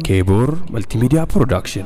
Kebor Multimedia Production.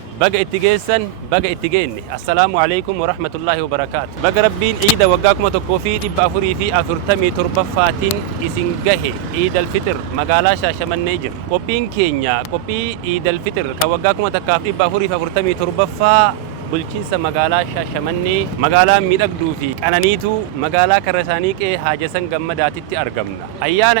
بقى اتجيسن بقى اتجيني السلام عليكم ورحمة الله وبركاته بقى ربين عيد وقاكم تكوفي دب أفري في أفرتمي تربة فاتين إسنجه عيد الفطر مقالا شاشمن نيجر كوبين كينيا كوبي عيد الفطر كوقاكم تكافي دب أفري في أفرتمي تربة فا bulchiinsa magaalaa Shaashamannee magaalaa miidhagduu fi qananiituu magaalaa Karrasaaniiqee Haajasan Gammadaatitti argamna. Ayyaana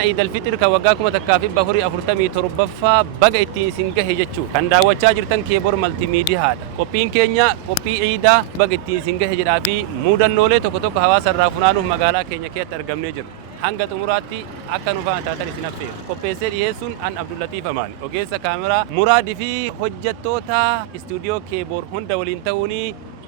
Iidal Fixir kan waggaa 1447ffaa baga ittiin isin gahe jechuudha. Kan daawwachaa jirtan Keebor Maltiimiidiyaadha. Qophiin keenya qophii Iidaa baga ittiin isin gahe jedhaa fi muudannoolee tokko tokko hawaasa irraa funaanuuf magaalaa keenya keessatti argamnee jirra. hanga xumuraatti akka nu faana taatan isin affeera. Qopheessee dhiyeessuun an Abdullatiif Amaani. Ogeessa kaameraa Muraadii fi hojjettoota istuudiyoo Keebor hunda waliin ta'uun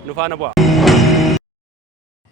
nu faana bu'a.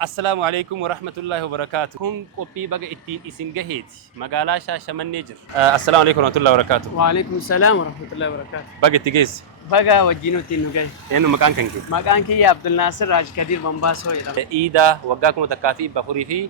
Assalamu alaikum wa rahmatullahi wa barakatuh. Kun qophii baga ittiin isin gaheeti. Magaalaa Shaashamannee jira. Assalamu alaikum wa rahmatullahi wa barakatuh. Wa alaikum salam wa rahmatullahi wa barakatuh. Baga itti geesse. Baga wajjinutti nu gahe. Eenyu maqaan kan kee? Maqaan kiyya Abdul Nasir Raj Kadir Bambaasoo jedhama. Iida waggaa 1447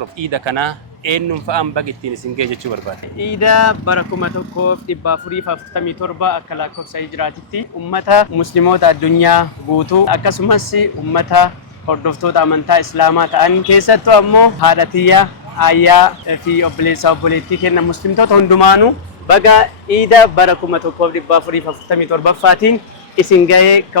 Iida kana eenyuun fa'aan baga ittiin isin gahe jechuu barbaade. Iida bara 1447 akka lakkoofsa hijraatitti ummata musliimoota addunyaa guutuu akkasumas ummata hordoftoota amantaa islaamaa ta'an keessattuu ammoo haadhatiyyaa ayyaa fi obboleessa obboleettii kenna muslimtoota hundumaanuu baga Iida bara 1447ffaatiin isin gahee ka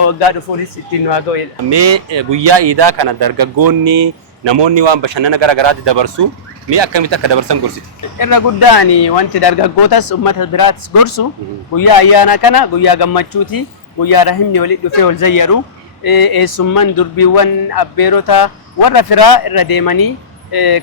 waggaa dhufuunis ittiin nu haa ga'u. Mee guyyaa Iidaa kana dargaggoonni namoonni waan bashannana gara garaatti dabarsu mee akkamitti akka dabarsan gorsiti? Irra guddaan wanti dargaggootas ummata biraatis gorsu guyyaa ayyaana kana guyyaa gammachuuti, guyyaa rahimni walitti dhufee wal zayyaru, eessummaan durbiiwwan abbeerota warra firaa irra deemanii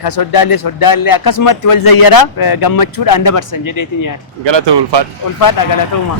ka soddaallee akkasumatti wal zayyara gammachuudhaan dabarsan jedheetiin yaada. Galatoo ulfaadha galatoomaa.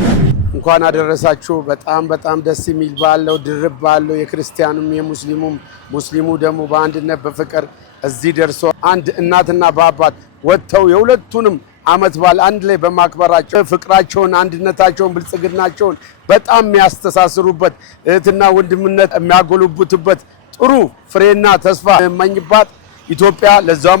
እንኳን አደረሳችሁ በጣም ደስ የሚል ባለው ድርብ ባለው የክርስቲያኑም የሙስሊሙም ሙስሊሙ ደግሞ በአንድነት በፍቅር እዚህ ደርሶ አንድ እናትና በአባት ወጥተው የሁለቱንም አመት በዓል አንድ ላይ በማክበራቸው ፍቅራቸውን አንድነታቸውን ብልጽግናቸውን በጣም የሚያስተሳስሩበት እህትና ወንድምነት የሚያጎለብቱበት ጥሩ ፍሬና ተስፋ የማኝባት ኢትዮጵያ ለዛም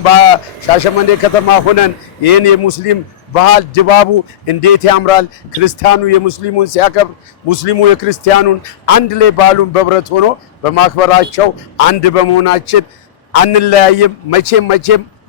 በሻሸመኔ ከተማ ሆነን ይሄን የሙስሊም ባህል ድባቡ እንዴት ያምራል ክርስቲያኑ የሙስሊሙን ሲያከብር ሙስሊሙ የክርስቲያኑን አንድ ላይ ባህሉን በብረት ሆኖ በማክበራቸው አንድ በመሆናችን አንለያይም መቼም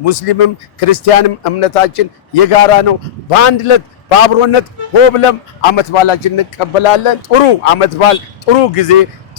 ሙስሊምም ክርስቲያንም እምነታችን የጋራ ነው በአንድ ለት በአብሮነት ሆብለም አመት በዓላችን እንቀበላለን ጥሩ አመት በዓል ጥሩ ጊዜ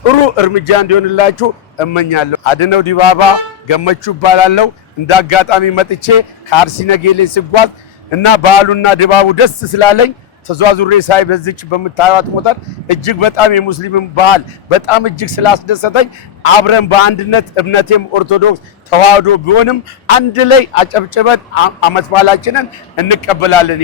ጥሩ እርምጃ እንዲሆንላችሁ እመኛለሁ አድነው ዲባባ ገመቹ ይባላልው እንዳጋጣሚ መጥቼ ከአርሲ ነገሌ ስጓዝ እና በዓሉና ድባቡ ደስ ስላለኝ ተዟዙሬ ሳይ በዚች በመታያት ሞተር እጅግ በጣም የሙስሊምን ባህል በጣም እጅግ ስላስደሰተኝ አብረን በአንድነት እምነቴም ኦርቶዶክስ ተዋህዶ ቢሆንም አንድ ላይ አጨብጭበን አመት በዓላችንን እንቀበላለን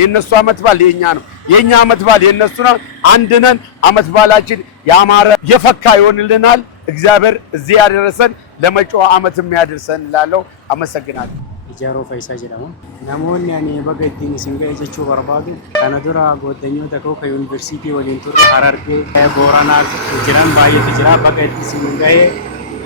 የነሱ አመት በዓል የኛ ነው የኛ አመት በዓል የነሱ ነው አንድ ነን አመት በዓላችን ያማረ የፈካ ይሆንልናል እግዚአብሔር እዚህ ያደረሰን ለመጪው አመትም ያደርሰን እላለሁ አመሰግናለሁ Ijaaroo Faayisaa jedhama. Namoonni ani baga ittiin isin gahe jechuu barbaadu kana dura goddanyoota koo kan yuunivarsiitii waliin turre Harargee Booranaa jiran baay'eetu jira baga ittiin isin gahe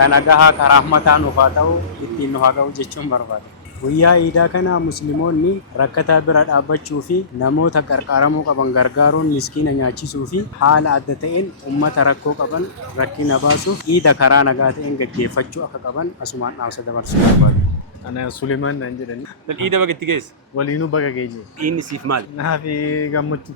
kana gahaa karaa rahmataan ufaa ta'u ittiin nu haa ga'u jechuun barbaada. Guyyaa Iidaa kana musliimoonni rakkataa bira dhaabbachuu fi namoota qarqaaramuu qaban gargaaruun miskiina nyaachisuu fi haala adda ta'een uummata rakkoo qaban rakkina baasuuf Iida karaa nagaa ta'een gaggeeffachuu akka qaban asumaan dhaamsa dabarsuu barbaadu. Ana Suleiman Nanjedani. Iida baga itti geesse. Waliinuu baga geejje. Inni siif maal? Naafi gammachuu.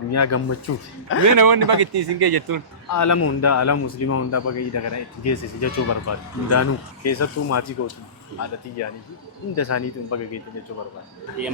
Guyyaa gammachuu. Mee namoonni baga ittiin isin gahe jettuun? Alamu hundaa ala musliima hundaa baga Iida kana itti geessise jechuu barbaadu. Hundaanuu keessattuu maatii gootu haadhatii yaanii fi hunda isaaniitiin baga geesse jechuu barbaadu.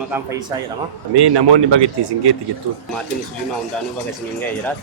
Maqaan Faayisaa jedhama. Mee namoonni baga ittiin isin geetti jettuun? Maatiin musliimaa hundaanuu baga isin gahe jiraatu.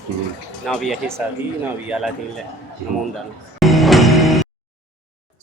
Nama biyya keessaa fi nama biyya alaatiin illee nama hundaanuu.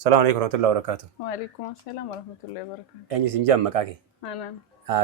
السلام عليكم ورحمة الله وبركاته. وعليكم السلام ورحمة الله وبركاته. يعني سنجام مكاكي. أنا.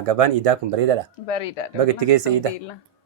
قبان إيداكم بريدة لا. بريدة. بقت تجيس إيدا.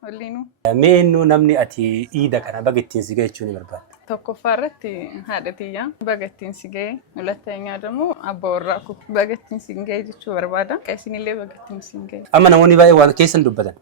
ولينو. مينو نمني أتي إيدا كنا بقت تنسجي شوني مربان. توكو فارتي هذا تيجا بقت تنسجي ولا تاني عدمو أبوراكو بقت تنسجي جتشو بربادا كيسيني ليه بقت تنسجي. أما نموني باي وان كيسن دبدا.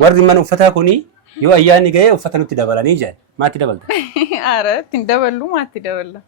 ورد من فتاكوني Yoo ayyaanni ga'ee uffata nutti dabalanii jiran maatti dabalta? Aara ittiin daballu maatti daballa?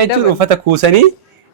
Jechuun uffata kuusanii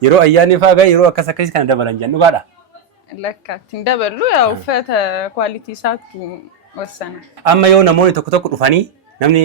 yeroo ayyaanni fa'aa ga'e yeroo akkasii kana dabalan jiran dhugaadha. Lakka ittiin daballu yaa uffata kwaalitii isaatu wassana. Amma yoo namoonni tokko tokko dhufanii namni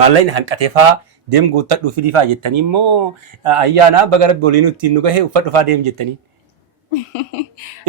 maallaqni hanqatee fa'aa deem guuttadhuu fidii fa'aa jettanii immoo ayyaana baga rabbi waliin ittiin nu gahee uffadhu fa'aa deem jettanii.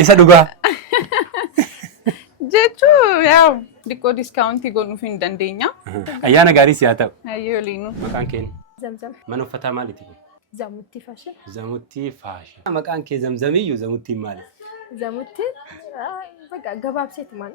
Isa dhugaa. Jechuun yaa xiqqoo diskaawuntii godhuuf hin dandeenya. Ayyaana gaarii si haa ta'u. Ayyoo liinu. Maqaan kee? Zamzam. Mana uffataa maaliiti? Zamutti fashion. Zamutti fashion. Maqaan kee Zamzamiyyuu Zamuttiin maali? Zamutti baga gabaabseeti maal?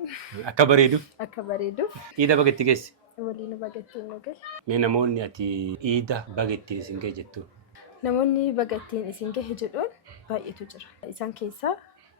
Akka bareeduuf? Akka bareeduuf. Iida baga itti geesse? Waliin baga ittiin nu gahe. Mee namoonni ati iida baga ittiin isin gahe jettu? Namoonni baga ittiin isin gahe jedhuun baay'eetu jira. Isaan keessaa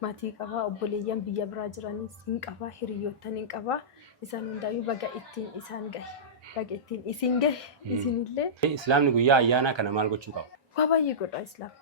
maatii qabaa, obboleeyyan biyya biraa jiranis hin qabaa, hiriyoottan hin qabaa. Isaan hundaayyuu baga ittiin isaan gahe. Baga ittiin isin gahe isinillee. Islaamni guyyaa ayyaanaa kana maal gochuu qabu? Waa baay'ee godha Islaam.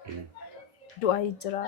Du'aa jira,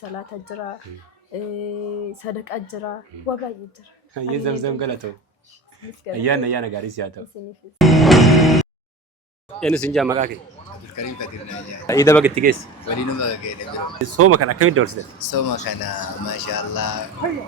salaata jira, sadaqaa jira, waa baay'ee jira. Hayyee Zamzam galatoo. Ayyaana gaarii si haa ta'u. Eenyu isin jaa maqaa kee? Abdulkarim Kadir Najaa. Iida baga itti geesse? Waliin baga geedhe biroo. Sooma kana akkamitti dabarsite? Sooma kana maashaallah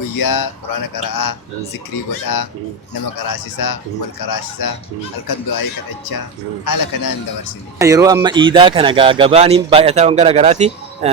guyyaa quraana qara'aa, zikrii godhaa, nama qaraasisaa, wal qaraasisaa, halkan du'aayii kadhachaa haala kanaan dabarsine. Yeroo amma iidaa kana gabaan hin baay'ataa waan garaa garaati.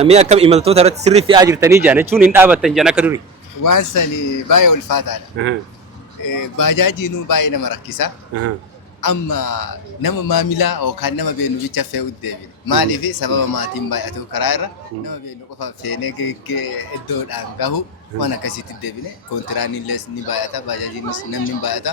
Mee akkam imaltoota irratti sirrii fi'aa jirtanii jiran jechuun hin dhaabattan jiran akka durii? Waan sani baay'ee ulfaataadha. Baajaajiinuu baay'ee nama rakkisa. Amma nama maamilaa yookaan nama beenu jecha fe'uu deebine. Maaliif sababa maatiin baay'atu karaa irra nama beenu qofa feenee iddoodhaan gahu waan akkasitti deebine. Kontiraanni illee ni baay'ata, baajaajiinis namni baay'ata.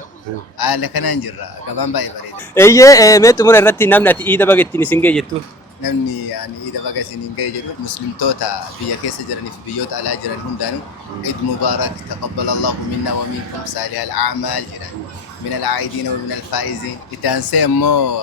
Haala kanaan jirra. Gabaan baay'ee bareeda. Eeyyee mee xumura irratti namni ati iida baga ittiin isin gahe jettu? Namni ani iida baga isin gahe jedhu muslimtoota biyya keessa jiranii fi biyyoota alaa jiran hundaanuu Eid Mubaarak taqabbala Allahu minna wa minkum saalihal a'maal jedhan. من العائدين ومن الفائزين إتانسي مو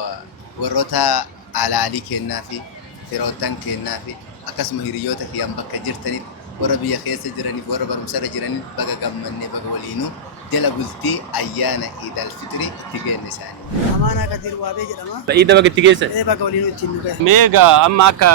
وروتا على علي كنا في فيروتان كنا في أكسم هيريوتا في أم بكا جرتني وربي خيس جراني وربي مسر جراني بقى جمني بقى ولينو جل قلتي أيانا عيد الفطر تيجي نساني أمانة كثير وابي جرما عيد بقى تيجي سن إيه بقى ولينو تيجي ميجا أما أكا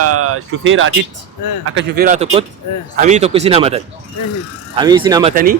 شوفير عتيت أكا شوفير عتوكت همي توكسينا متن همي سينا متني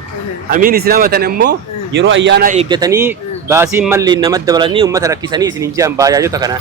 همي سينا متن أمو يرو أيانا إيجتني باسين مالي نمد دبلني وما تركيسني سنجام باجاجو تكنا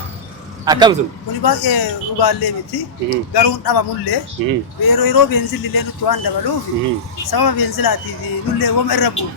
أكمل سن كوني باقي رجال متي قارون أبا مولة يرو بينزل اللي نتوان دبلو سوا بينزلاتي نولة وما الربو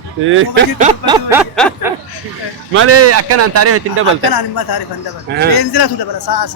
مالي أكنا تعرف تندبل أكنا ما تعرف تندبل بينزلاتو دبل ساعة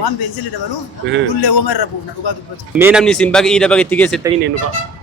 وان بينزل دبلو نولة وما الربو نقول دبلو مين أمني سنباق إيدا باقي تيجي ستين إنه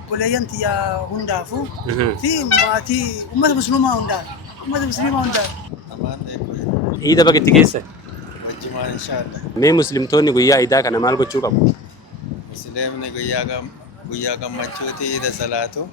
ولا ينتي يا هندافو في ماتي أمة مسلمة هنداف أمة مسلمة هنداف إيدا باقي تيجي ست وجمال إن شاء الله. مين مسلم توني قويا إيدا كنا مالكو تشوكا مسلم قويا كم مچوتي إيدا صلاتو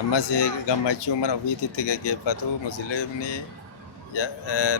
أما سي كم مچو من أفيتي تيجي فتو مسلم ني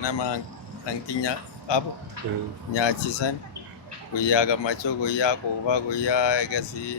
nama hanqinya qabu nyaachisan guyyaa gammachuu guyyaa quufaa guyyaa eegasii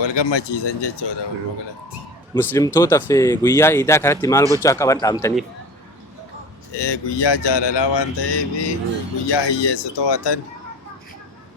wal gammachiisan jechuudha walumaagalatti. Muslimtootaaf guyyaa iidaa kanatti maal gochuu akka qaban dhaamtaniif? Guyyaa jaalalaa waan ta'eef guyyaa hiyyeessa to'atan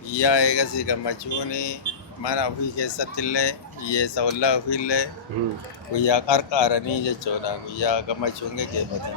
guyyaa eegasii gammachuun mana ofii keessatti illee hiyyeessa ollaa ofii illee guyyaa qarqaaranii jechuudha guyyaa gammachuun gaggeeffatan.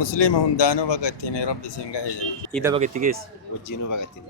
Musliima hundaanuu baga ittiin rabbi isin gahe jedhu. Iida baga itti geesse? Wajjinuu baga ittiin.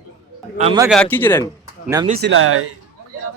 Amma gaakki jedhan namni sila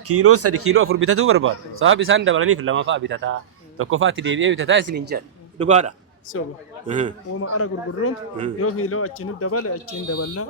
kiiloo 3 kiiloo 4 bitatuu barbaadu. Sababa isaan dabalaniif lama fa'a bitataa tokko fa'aatti deebi'ee bitataa isin hin jedhan. Dhugaadha. Soba. Wama ara gurgurruun yoo kiiloo achiin dabale achiin daballa.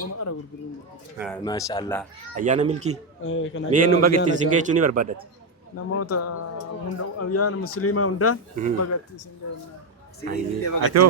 Wama ara gurgurruun. Maashaallah. Ayyaana milkii. Mee nu baga ittiin isin geechuu ni barbaadate. Namoota hunda ayyaana musliimaa hundaa baga ittiin isin geechuu. Atoo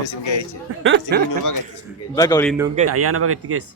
baga waliin nuun gahe ayyaana baga itti geesse.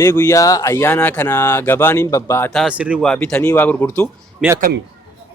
Mee guyyaa ayyaana kana gabaaniin babba'ataa sirri waa bitanii waa gurgurtu mee akkami?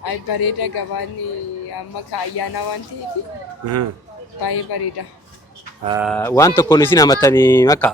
Ay bareeda gabaan amma ka ayyaana waan ta'eef baay'ee bareeda. Waan tokkoon isin hamatanii makka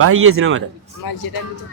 baay'ee isin hamatan. Maal jedhanitu?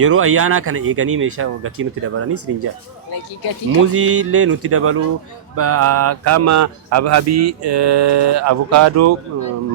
yeroo ayyaana kana eeganii meeshaa gatii nutti dabalanii isin jaa. Like gatii Muuzii illee nutti dabalu kama habhabii, avokaadoo,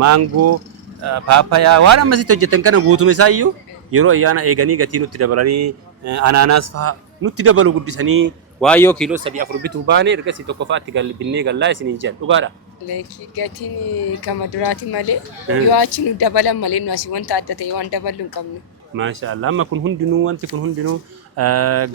maangoo, paappayaa waan ammasitti hojjetan kana guutume isaayyuu yeroo ayyaana eeganii gatii nutti dabalanii anaanaas fa'aa nutti dabalu guddisanii waayoo kiiloo 3-4 bituu baane ergasii tokko fa'aatti galbinnee gallaa isiniin jedhan dhugaadha. like gatiin kama duraati malee yoo achi nu dabalan malee nu asii wanta adda ta'e waan daballu hin qabnu. Maashaallah amma kun hundinuu wanti kun hundinuu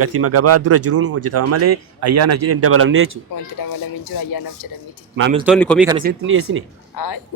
gatii magabaa dura jiruun hojjetama malee ayyaanaaf jedheen dabalamne jechuudha. Wanti dabalame hin jiru ayyaanaaf jedhameeti. Maamiltoonni komii kana isinitti dhiyeessine?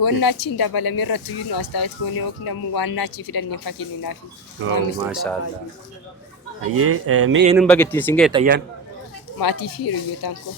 Wanni achiin dabalame irratti iyyuu nu as taa'etti goone yookiin ammoo waan achii fidannee fakkeenyaaf. Maashaallah. Ayyee mee eenyuun baga ittiin sin ga'etti ayyaan? Maatii fi hiriyootaan koo.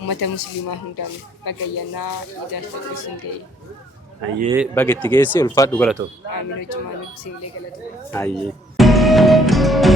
Uummata musliimaa hundaan baga ayyaanaa iidal fadhii sin ga'e. Ayyee baga itti geesse ulfaadhu galatoo. Amiin hojii maaliif sin illee galatoo. Ayyee.